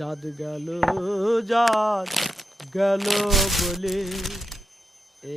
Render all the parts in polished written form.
জাত গেল, জাত গেল বলে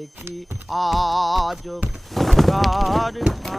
একই আজব কারখানা।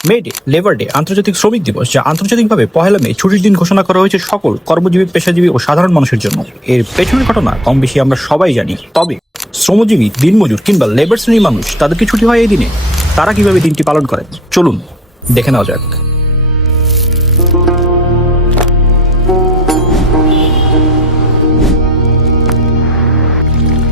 মে ডে, লেবার ডে, আন্তর্জাতিক শ্রমিক দিবস, যা আন্তর্জাতিকভাবে 1 মে ছুটির দিন ঘোষণা করা হয়েছে সকল কর্মজীবী, পেশাজীবী ও সাধারণ মানুষের জন্য। এর পেছনের ঘটনা কম বেশি আমরা সবাই জানি। তবে শ্রমজীবী, দিনমজুর কিংবা লেবার শ্রেণীর মানুষ, তাদের কি ছুটি হয় এই দিনে? তারা কিভাবে দিনটি পালন করেন, চলুন দেখে নেওয়া যাক।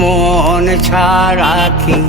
মন ছাড়া কি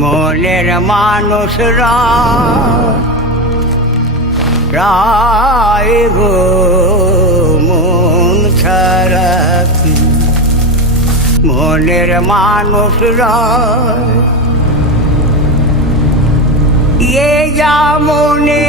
মনের মানুষরা রায় গো, মন ছাড়া কি মনের মানুষরা যা মনে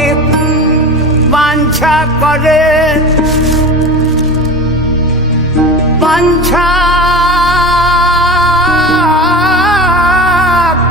বাঞ্ছা করে, বাঞ্ছা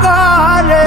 করে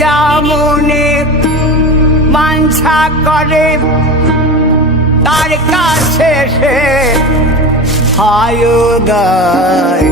যা মনে বাঞ্ছা করে, তার কাছে সে হয় উদয়।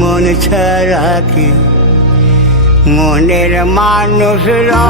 মন ছাড়া কি মনের মানুষরা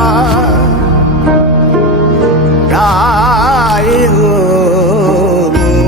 রায় গো,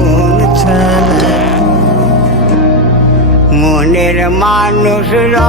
মন ছাড়া মনের মানুষরা